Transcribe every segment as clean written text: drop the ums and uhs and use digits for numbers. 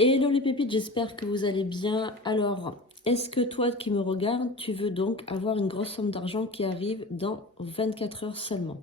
Hello les pépites, j'espère que vous allez bien. Alors, est-ce que toi qui me regardes, tu veux donc avoir une grosse somme d'argent qui arrive dans 24 heures seulement?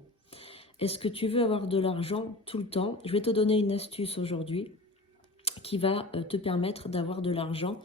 Est-ce que tu veux avoir de l'argent tout le temps? Je vais te donner une astuce aujourd'hui qui va te permettre d'avoir de l'argent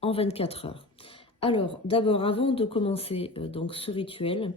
en 24 heures. Alors, d'abord, avant de commencer donc ce rituel,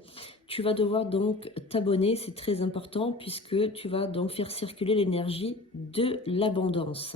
tu vas devoir donc t'abonner, c'est très important puisque tu vas donc faire circuler l'énergie de l'abondance.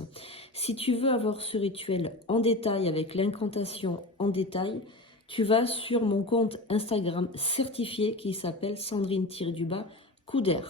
Si tu veux avoir ce rituel en détail avec l'incantation en détail, tu vas sur mon compte Instagram certifié qui s'appelle Sandrine-du-bas Couder.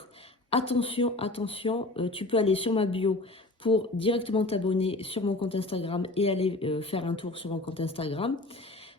Attention, attention, tu peux aller sur ma bio pour directement t'abonner sur mon compte Instagram et aller faire un tour sur mon compte Instagram.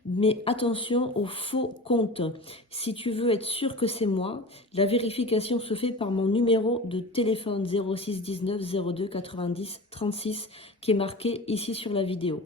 Mais attention aux faux comptes. Si tu veux être sûr que c'est moi, la vérification se fait par mon numéro de téléphone 06 19 02 90 36 qui est marqué ici sur la vidéo.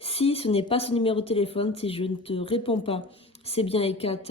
Si ce n'est pas ce numéro de téléphone, si je ne te réponds pas, c'est bien Ekat.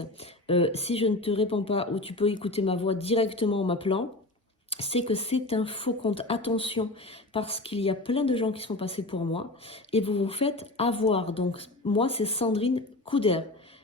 Si je ne te réponds pas ou tu peux écouter ma voix directement en m'appelant, c'est que c'est un faux compte. Attention, parce qu'il y a plein de gens qui sont passés pour moi et vous vous faites avoir. Donc, moi, c'est Sandrine Couder,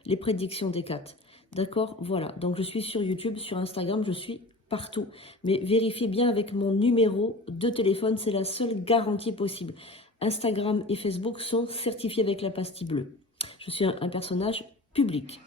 les prédictions des 4. D'accord? Voilà. Donc, je suis sur YouTube, sur Instagram, je suis partout. Mais vérifiez bien avec mon numéro de téléphone, c'est la seule garantie possible. Instagram et Facebook sont certifiés avec la pastille bleue. Je suis un personnage public.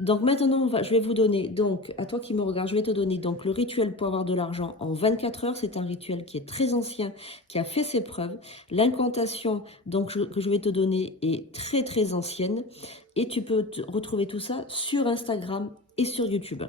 Donc maintenant, je vais vous donner, donc à toi qui me regarde, je vais te donner donc le rituel pour avoir de l'argent en 24 heures. C'est un rituel qui est très ancien, qui a fait ses preuves. L'incantation que je vais te donner est très très ancienne et tu peux retrouver tout ça sur Instagram et sur YouTube.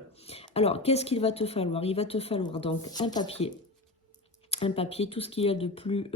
Alors, qu'est-ce qu'il va te falloir? Il va te falloir donc un papier, tout ce qu'il y a de plus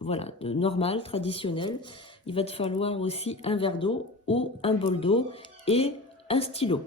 voilà, normal, traditionnel. Il va te falloir aussi un verre d'eau ou un bol d'eau et un stylo.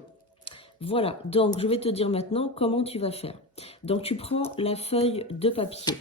Voilà, donc je vais te dire maintenant comment tu vas faire. Donc tu prends la feuille de papier.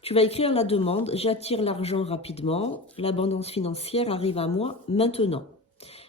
Tu vas écrire la demande, j'attire l'argent rapidement, l'abondance financière arrive à moi maintenant.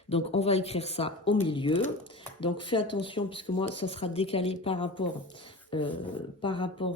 Donc on va écrire ça au milieu. Donc fais attention puisque moi ça sera décalé par rapport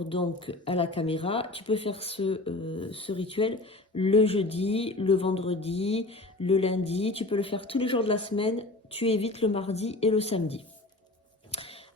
donc à la caméra. Tu peux faire ce rituel le jeudi, le vendredi, le lundi. Tu peux le faire tous les jours de la semaine. Tu évites le mardi et le samedi.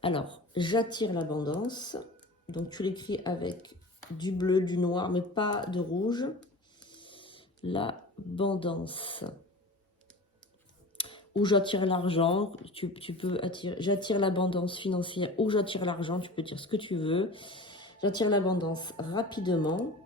Alors, j'attire l'abondance. Donc tu l'écris avec du bleu, du noir, mais pas de rouge. L'abondance. Ou j'attire l'argent, tu peux attirer, j'attire l'abondance financière ou j'attire l'argent, tu peux dire ce que tu veux. J'attire l'abondance rapidement,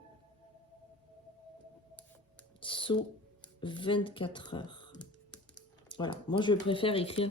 sous 24 heures. Voilà, moi je préfère écrire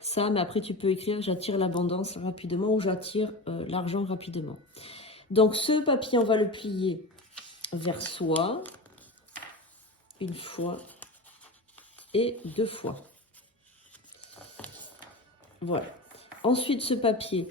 ça, mais après tu peux écrire j'attire l'abondance rapidement ou j'attire l'argent rapidement. Donc ce papier, on va le plier vers soi, une fois et deux fois. Voilà. Ensuite, ce papier,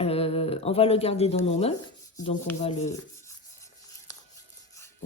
on va le garder dans nos mains. Donc, on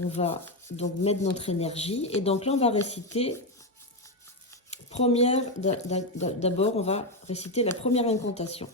va donc mettre notre énergie. Et donc là, on va réciter d'abord, on va réciter la première incantation.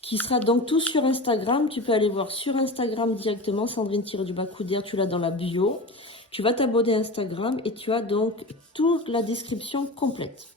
Qui sera donc tout sur Instagram. Tu peux aller voir sur Instagram directement, Sandrine-du-bas Couder, tu l'as dans la bio. Tu vas t'abonner à Instagram et tu as donc toute la description complète.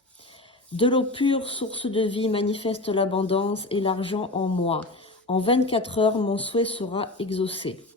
De l'eau pure, source de vie, manifeste l'abondance et l'argent en moi. En 24 heures, mon souhait sera exaucé.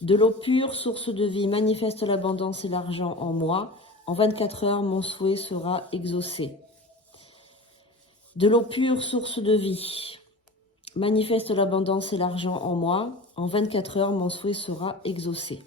De l'eau pure, source de vie, manifeste l'abondance et l'argent en moi. En 24 heures, mon souhait sera exaucé. De l'eau pure, source de vie, manifeste l'abondance et l'argent en moi. En 24 heures, mon souhait sera exaucé.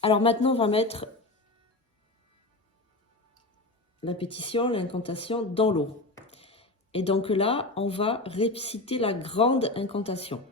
Alors maintenant, on va mettre la pétition, l'incantation dans l'eau. Et donc là, on va réciter la grande incantation.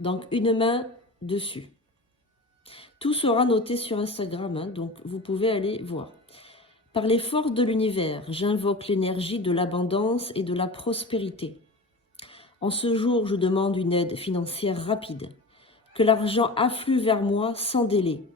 Donc une main dessus. Tout sera noté sur Instagram, hein, donc vous pouvez aller voir. Par les forces de l'univers, j'invoque l'énergie de l'abondance et de la prospérité. En ce jour, je demande une aide financière rapide. Que l'argent afflue vers moi sans délai.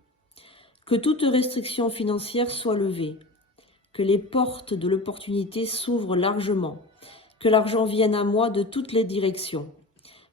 Que toute restriction financière soit levée. Que les portes de l'opportunité s'ouvrent largement. Que l'argent vienne à moi de toutes les directions.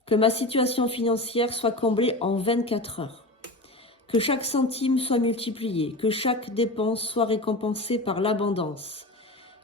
Que ma situation financière soit comblée en 24 heures. Que chaque centime soit multiplié. Que chaque dépense soit récompensée par l'abondance.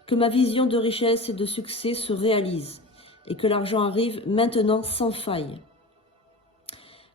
Que ma vision de richesse et de succès se réalise. Et que l'argent arrive maintenant sans faille.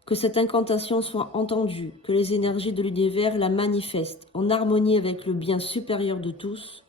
Que cette incantation soit entendue. Que les énergies de l'univers la manifestent en harmonie avec le bien supérieur de tous.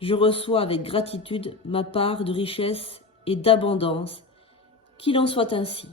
Je reçois avec gratitude ma part de richesse et d'abondance. Qu'il en soit ainsi.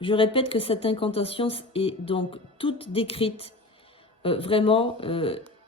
Je répète que cette incantation est donc toute décrite vraiment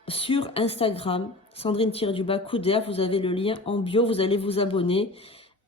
sur Instagram, Sandrine-Couder, vous avez le lien en bio, vous allez vous abonner.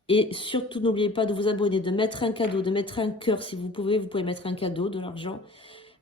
Et surtout, n'oubliez pas de vous abonner, de mettre un cadeau, de mettre un cœur si vous pouvez mettre un cadeau, de l'argent.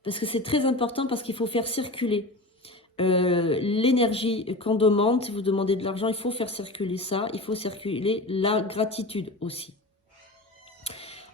Parce que c'est très important, parce qu'il faut faire circuler l'énergie qu'on demande. Si vous demandez de l'argent, il faut faire circuler ça, il faut circuler la gratitude aussi.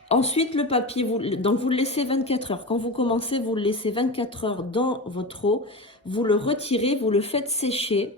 Ensuite, le papier, donc vous le laissez 24 heures. Quand vous commencez, vous le laissez 24 heures dans votre eau. Vous le retirez, vous le faites sécher.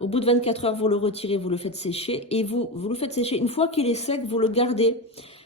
Au bout de 24 heures, vous le retirez, vous le faites sécher. Et vous le faites sécher. Une fois qu'il est sec, vous le gardez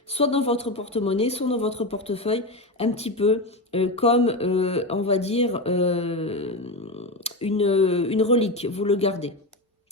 soit dans votre porte-monnaie, soit dans votre portefeuille, un petit peu comme, on va dire, une relique. Vous le gardez.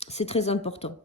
C'est très important.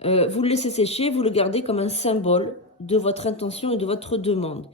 Vous le laissez sécher, vous le gardez comme un symbole de votre intention et de votre demande.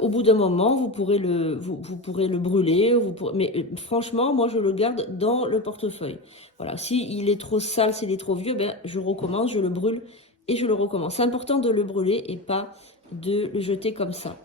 Au bout d'un moment, vous pourrez le brûler, mais franchement, moi je le garde dans le portefeuille. Voilà, s'il est trop sale, s'il est trop vieux, ben, je recommence, je le brûle et je le recommence. C'est important de le brûler et pas de le jeter comme ça.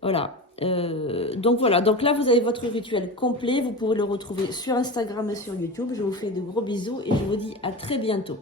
Voilà. Donc voilà, donc là vous avez votre rituel complet, vous pourrez le retrouver sur Instagram et sur YouTube. Je vous fais de gros bisous et je vous dis à très bientôt.